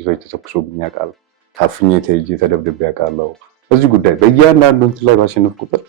ጥይቶች ተተኩሶብኝ ያውቃል። ታፍኜ ተይዤ ተደብድቤ ያውቃለሁ። በዚህ ጉዳይ በእያንዳንዱ እንትን ላይ ባሸነፍ ቁጥር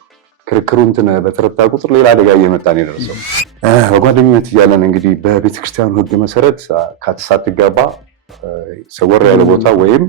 ክርክሩ እንትን በተረታ ቁጥር ሌላ አደጋ እየመጣ ነው የደረሰው። በጓደኝነት እያለን እንግዲህ በቤተክርስቲያኑ ሕግ መሰረት ሳትጋባ ሰወር ያለ ቦታ ወይም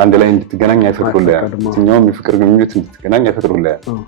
አንድ ላይ እንድትገናኝ አይፈቅዱልህም። የትኛውም የፍቅር ግንኙነት እንድትገናኝ አይፈቅዱልህም።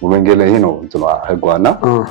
ሙሉ ወንጌል ይሄ ነው እንትኗ ሕጓና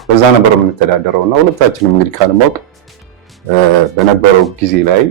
በዛ ነበር የምንተዳደረው እና ሁለታችንም እንግዲህ ካለማወቅ በነበረው ጊዜ ላይ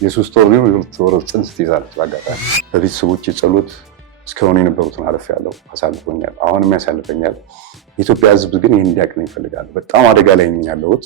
የ3 ወር ነው የ2 ወር ጽንስ ትይዛለች። አጋጣሚ በቤተሰቦች ጸሎት እስካሁን የነበሩትን አልፌያለሁ፣ አሳልፎኛል፣ አሁንም ያሳልፈኛል። የኢትዮጵያ ሕዝብ ግን ይሄን እንዲያውቅ ይፈልጋል። በጣም አደጋ ላይ ነኝ ያለሁት።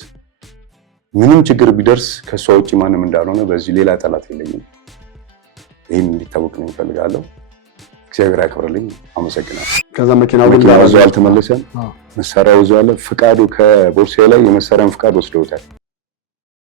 ምንም ችግር ቢደርስ ከሷ ውጪ ማንም እንዳልሆነ በዚህ ሌላ ጠላት የለኝም። ይሄን እንዲታወቅ ነው ይፈልጋለሁ። እግዚአብሔር ያክብርልኝ። አመሰግናለሁ። ከዛ መኪናው አልተመለሰም። መሳሪያው እዛው አለ። ፍቃዱ ከቦርሳዬ ላይ የመሳሪያውን ፍቃድ ወስደውታል።